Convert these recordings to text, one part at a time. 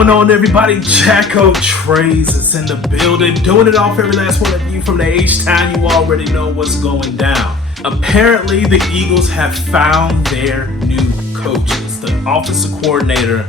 going on, everybody? Jacko Trays is in the building, doing it all for every last one of you from the H-Town. You already know what's going down. Apparently, the Eagles have found their new coaches. The offensive coordinator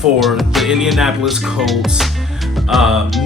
for the Indianapolis Colts,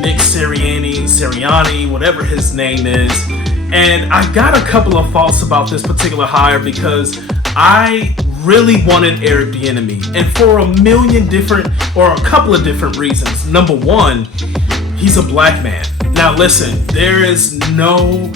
Nick Sirianni, whatever his name is. And I got a couple of thoughts about this particular hire because I really wanted Eric Bieniemy, and for a couple of different reasons. Number one, he's a black man. Now listen, there is no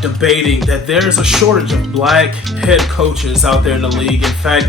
debating that there is a shortage of black head coaches out there in the league. In fact,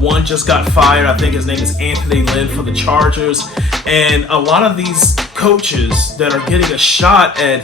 one just got fired. I think his name is Anthony Lynn for the Chargers, and a lot of these coaches that are getting a shot at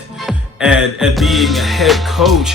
being a head coach,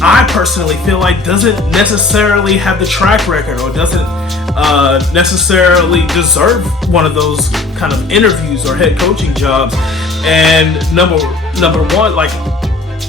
I personally feel like doesn't necessarily have the track record or doesn't necessarily deserve one of those kind of interviews or head coaching jobs. And number one, like,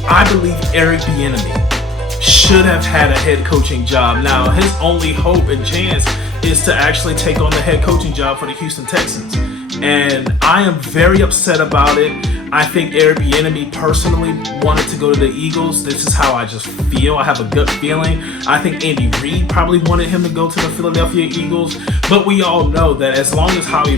I believe Eric Bieniemy should have had a head coaching job. Now, his only hope and chance is to actually take on the head coaching job for the Houston Texans. And I am very upset about it. I think Eric Bieniemy personally wanted to go to the Eagles. This is how I just feel. I have a gut feeling. I think Andy Reid probably wanted him to go to the Philadelphia Eagles. But we all know that as long as Howie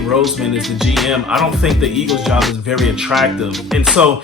Roseman is the GM, I don't think the Eagles job is very attractive. And so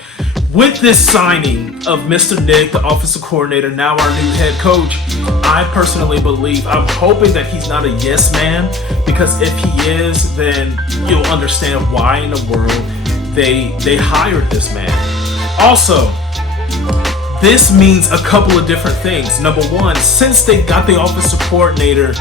with this signing of Mr. Nick, the offensive coordinator, now our new head coach, I personally believe, I'm hoping that he's not a yes man, because if he is, then you'll understand why in the world they hired this man. Also, this means a couple of different things. Number one, since they got the offensive coordinator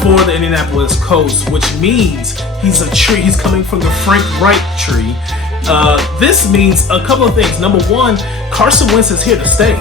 for the Indianapolis Colts, which means he's a tree, he's coming from the Frank Reich tree. This means a couple of things. Number one, Carson Wentz is here to stay.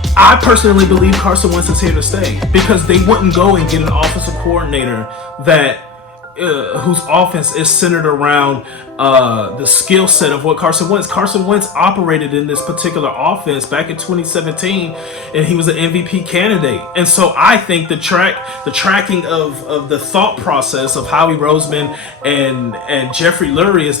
I personally believe Carson Wentz is here to stay because they wouldn't go and get an offensive coordinator that whose offense is centered around the skill set of what Carson Wentz. Carson Wentz operated in this particular offense back in 2017, and he was an MVP candidate. And so I think the tracking of the thought process of Howie Roseman and Jeffrey Lurie is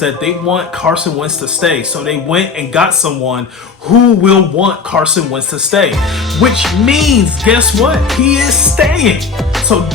that they want Carson Wentz to stay. So they went and got someone who will want Carson Wentz to stay, which means, guess what? He is staying. So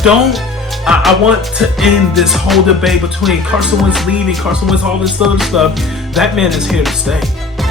I want to end this whole debate between Carson Wentz leaving, Carson Wentz, all this other stuff. That man is here to stay.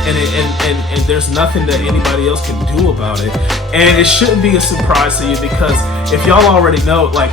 And there's nothing that anybody else can do about it. And it shouldn't be a surprise to you because if y'all already know, like,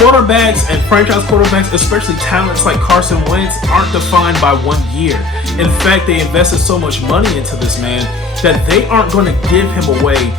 quarterbacks and franchise quarterbacks, especially talents like Carson Wentz, aren't defined by 1 year. In fact, they invested so much money into this man that they aren't going to give him away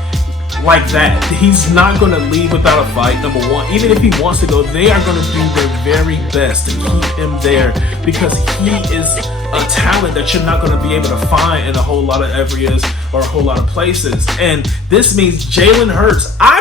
like that. He's not going to leave without a fight, number one. Even if he wants to go, they are going to do their very best to keep him there because he is a talent that you're not going to be able to find in a whole lot of areas or a whole lot of places. And this means Jalen Hurts. I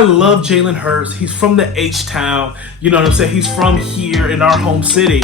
love Jalen Hurts. He's from the H-Town. You know what I'm saying? He's from here in our home city.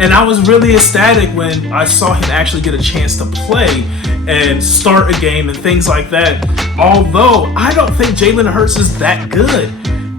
And I was really ecstatic when I saw him actually get a chance to play and start a game and things like that. Although I don't think Jalen Hurts is that good.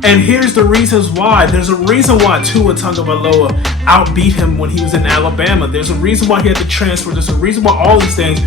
And here's the reasons why. There's a reason why Tua Tagovailoa outbeat him when he was in Alabama. There's a reason why he had to transfer. There's a reason why all these things.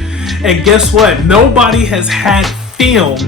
And guess what? Nobody has had film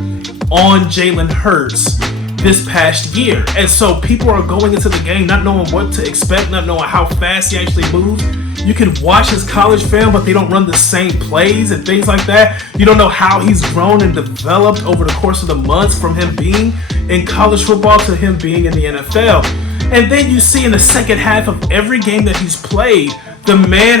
on Jalen Hurts this past year. And so people are going into the game not knowing what to expect, not knowing how fast he actually moves. You can watch his college film, but they don't run the same plays and things like that. You don't know how he's grown and developed over the course of the months from him being in college football to him being in the NFL. And then you see in the second half of every game that he's played, the man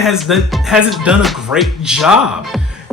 hasn't done a great job.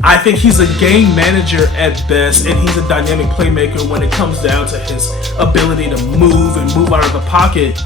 I think he's a game manager at best, and he's a dynamic playmaker when it comes down to his ability to move out of the pocket.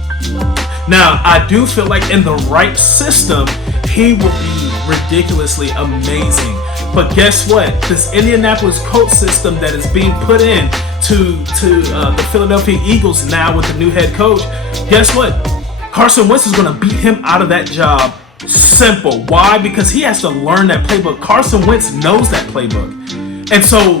Now, I do feel like in the right system, he will be ridiculously amazing. But guess what? This Indianapolis Colts system that is being put in to the Philadelphia Eagles now with the new head coach, guess what? Carson Wentz is going to beat him out of that job. Simple. Why? Because he has to learn that playbook. Carson Wentz knows that playbook. And so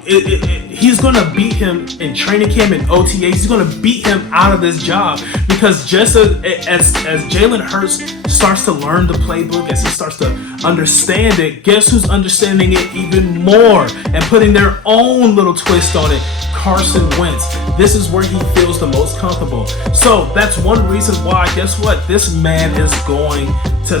he's going to beat him in training camp and OTAs. He's going to beat him out of this job because just as Jalen Hurts starts to learn the playbook, as he starts to understand it, guess who's understanding it even more and putting their own little twist on it? Carson Wentz. This is where he feels the most comfortable. So that's one reason why, guess what? This man is going to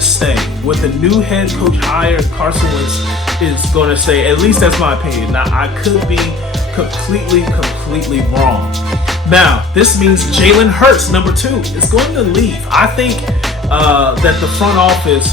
stay. With the new head coach hire, Carson Wentz is going to stay. At least that's my opinion. Now, I could be completely wrong. Now, this means Jalen Hurts, number 2, is going to leave. I think that the front office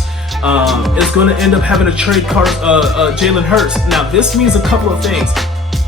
is going to end up having to trade Jalen Hurts. Now, this means a couple of things.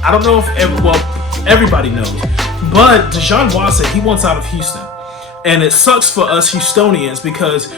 I don't know if everybody knows, but Deshaun Watson, he wants out of Houston. And it sucks for us Houstonians because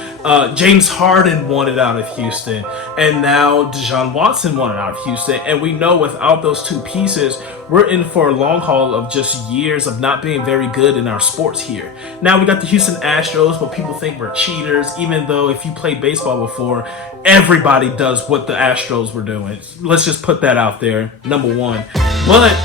James Harden wanted out of Houston, and now Deshaun Watson wanted out of Houston. And we know without those two pieces, we're in for a long haul of just years of not being very good in our sports here. Now we got the Houston Astros, but people think we're cheaters, even though if you played baseball before, everybody does what the Astros were doing. Let's just put that out there, number one. But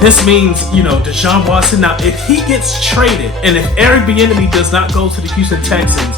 this means, Deshaun Watson, now if he gets traded and if Eric Bieniemy does not go to the Houston Texans,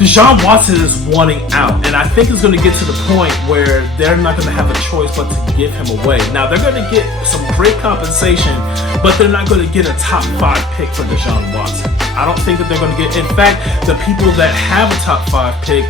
Deshaun Watson is wanting out. And I think it's going to get to the point where they're not going to have a choice but to give him away. Now, they're going to get some great compensation, but they're not going to get a top 5 pick for Deshaun Watson. I don't think that they're going to get, in fact, the people that have a top 5 pick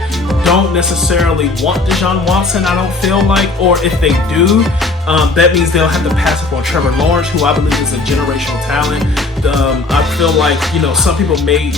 don't necessarily want Deshaun Watson, I don't feel like, or if they do, that means they'll have to pass up on Trevor Lawrence, who I believe is a generational talent. I feel like, some people may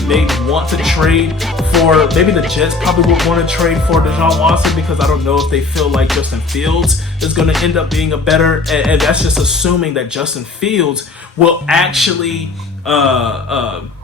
want to trade for, maybe the Jets probably would want to trade for Deshaun Watson because I don't know if they feel like Justin Fields is going to end up being a better, and that's just assuming that Justin Fields will actually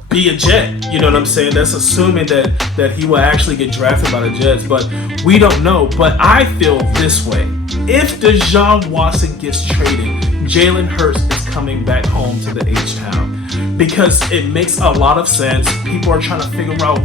be a Jet. You know what I'm saying? That's assuming that he will actually get drafted by the Jets, but we don't know. But I feel this way. If Deshaun Watson gets traded, Jalen Hurts is coming back home to the H-Town because it makes a lot of sense. People are trying to figure out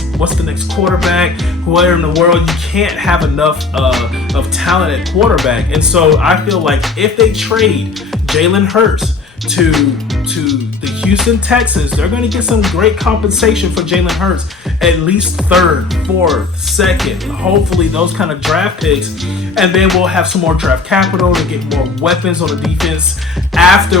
what's the next quarterback. Where in the world you can't have enough of talent at quarterback. And so I feel like if they trade Jalen Hurts to the Houston Texans, they're going to get some great compensation for Jalen Hurts, at least 3rd, 4th, 2nd, hopefully those kind of draft picks, and then we'll have some more draft capital to get more weapons on the defense after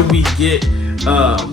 we get,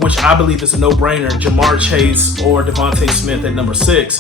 which I believe is a no-brainer, Jamar Chase or Devontae Smith at number 6.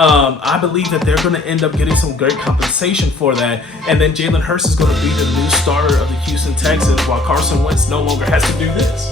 I believe that they're going to end up getting some great compensation for that. And then Jalen Hurts is going to be the new starter of the Houston Texans while Carson Wentz no longer has to do this.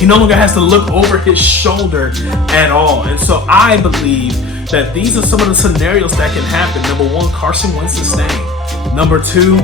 He no longer has to look over his shoulder at all. And so I believe that these are some of the scenarios that can happen. Number 1, Carson Wentz is staying. Number 2,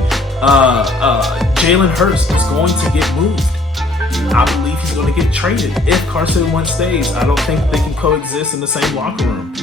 Jalen Hurts is going to get moved. I believe he's going to get traded if Carson Wentz stays. I don't think they can coexist in the same locker room.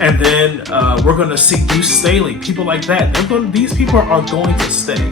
And then we're going to see Deuce Staley, people like that. These people are going to stay.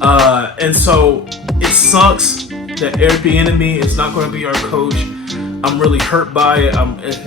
And so it sucks that Eric Bieniemy is not going to be our coach. I'm really hurt by it.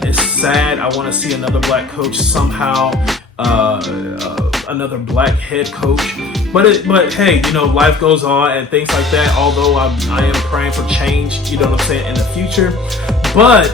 It's sad. I want to see another black coach somehow, another black head coach. But hey, life goes on and things like that. Although I am praying for change, in the future. But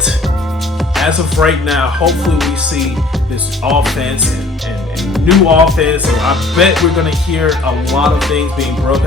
as of right now, hopefully we see this offense and new offense. And I bet we're going to hear a lot of things being broken.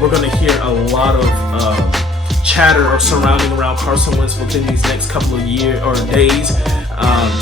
We're going to hear a lot of chatter or surrounding around Carson Wentz within these next couple of years or days,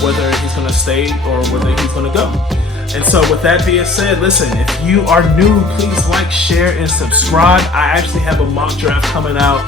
whether he's going to stay or whether he's going to go. And so with that being said, listen, if you are new, please like, share, and subscribe. I actually have a mock draft coming out.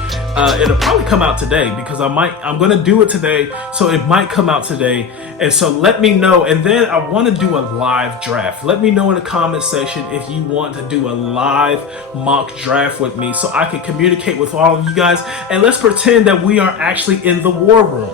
It'll probably come out today because I'm going to do it today. So it might come out today. And so let me know. And then I want to do a live draft. Let me know in the comment section if you want to do a live mock draft with me so I can communicate with all of you guys. And let's pretend that we are actually in the war room,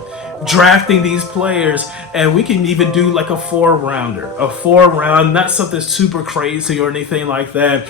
drafting these players, and we can even do like a 4-round, not something super crazy or anything like that,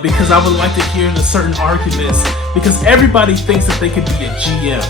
because I would like to hear the certain arguments, because everybody thinks that they could be a GM.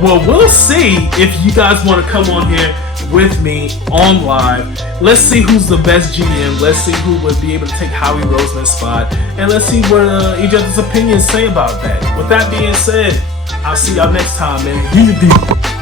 Well, we'll see if you guys want to come on here with me on live. Let's see who's the best GM. Let's see who would be able to take Howie Roseman's spot. And let's see what each other's opinions say about that. With that being said, I'll see y'all next time, man.